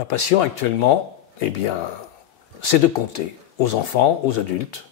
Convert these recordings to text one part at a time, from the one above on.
Ma passion actuellement, eh bien, c'est de conter aux enfants, aux adultes,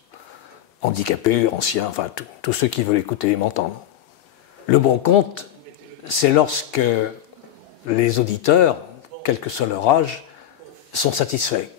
handicapés, anciens, enfin tous ceux qui veulent écouter et m'entendre. Le bon conte, c'est lorsque les auditeurs, quel que soit leur âge, sont satisfaits.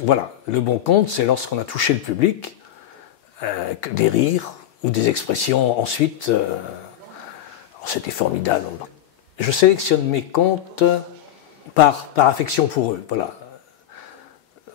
Voilà, le bon conte, c'est lorsqu'on a touché le public, des rires ou des expressions ensuite. C'était formidable. Je sélectionne mes contes par affection pour eux. Voilà.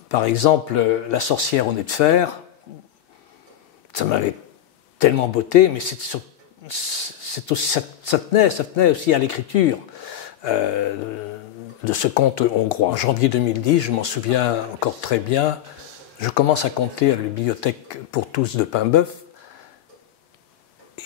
Par exemple, La sorcière au nez de fer, ça m'avait tellement botté, mais ça tenait aussi à l'écriture de ce conte hongrois. En janvier 2010, je m'en souviens encore très bien, je commence à conter à la bibliothèque pour tous de Paimboeuf,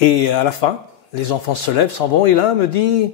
et à la fin, les enfants se lèvent, s'en vont, et l'un me dit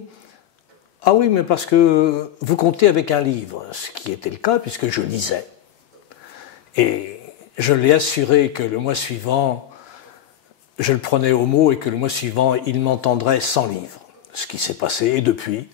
« Ah oui, mais parce que vous comptez avec un livre », ce qui était le cas puisque je lisais. Et je l'ai assuré que le mois suivant, je le prenais au mot et que le mois suivant, il m'entendrait sans livre. Ce qui s'est passé, et depuis,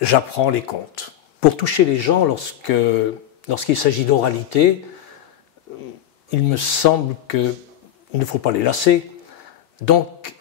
j'apprends les contes. Pour toucher les gens, lorsqu'il s'agit d'oralité, il me semble qu'il ne faut pas les lasser. Donc,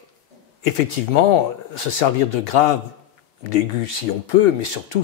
effectivement, se servir de grave, d'aigu si on peut, mais surtout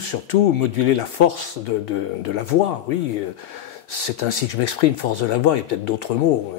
moduler la force de la voix, oui. C'est ainsi que je m'exprime, force de la voix, il y a peut-être d'autres mots.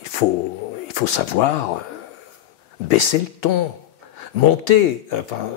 Il faut savoir baisser le ton, monter, enfin,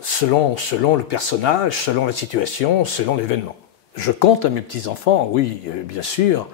selon le personnage, selon la situation, selon l'événement. Je compte à mes petits-enfants, oui, bien sûr,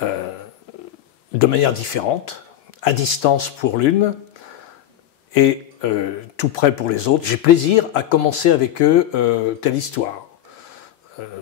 de manière différente, à distance pour l'une et tout près pour les autres. J'ai plaisir à commencer avec eux telle histoire.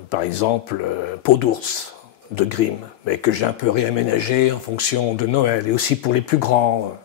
Par exemple, Peau d'ours de Grimm, mais que j'ai un peu réaménagé en fonction de Noël, et aussi pour les plus grands,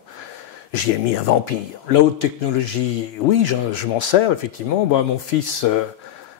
j'y ai mis un vampire. La haute technologie, oui, je m'en sers effectivement. Bon, mon fils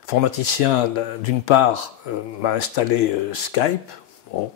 informaticien, d'une part, m'a installé Skype, bon.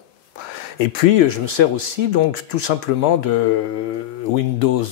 Et puis je me sers aussi donc tout simplement de Windows,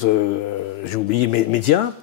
j'ai oublié, Média,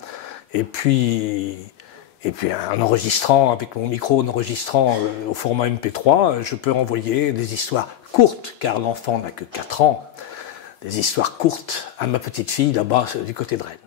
et puis en enregistrant avec mon micro, en enregistrant au format MP3, je peux envoyer des histoires courtes, car l'enfant n'a que 4 ans, des histoires courtes à ma petite fille là-bas du côté de Rennes.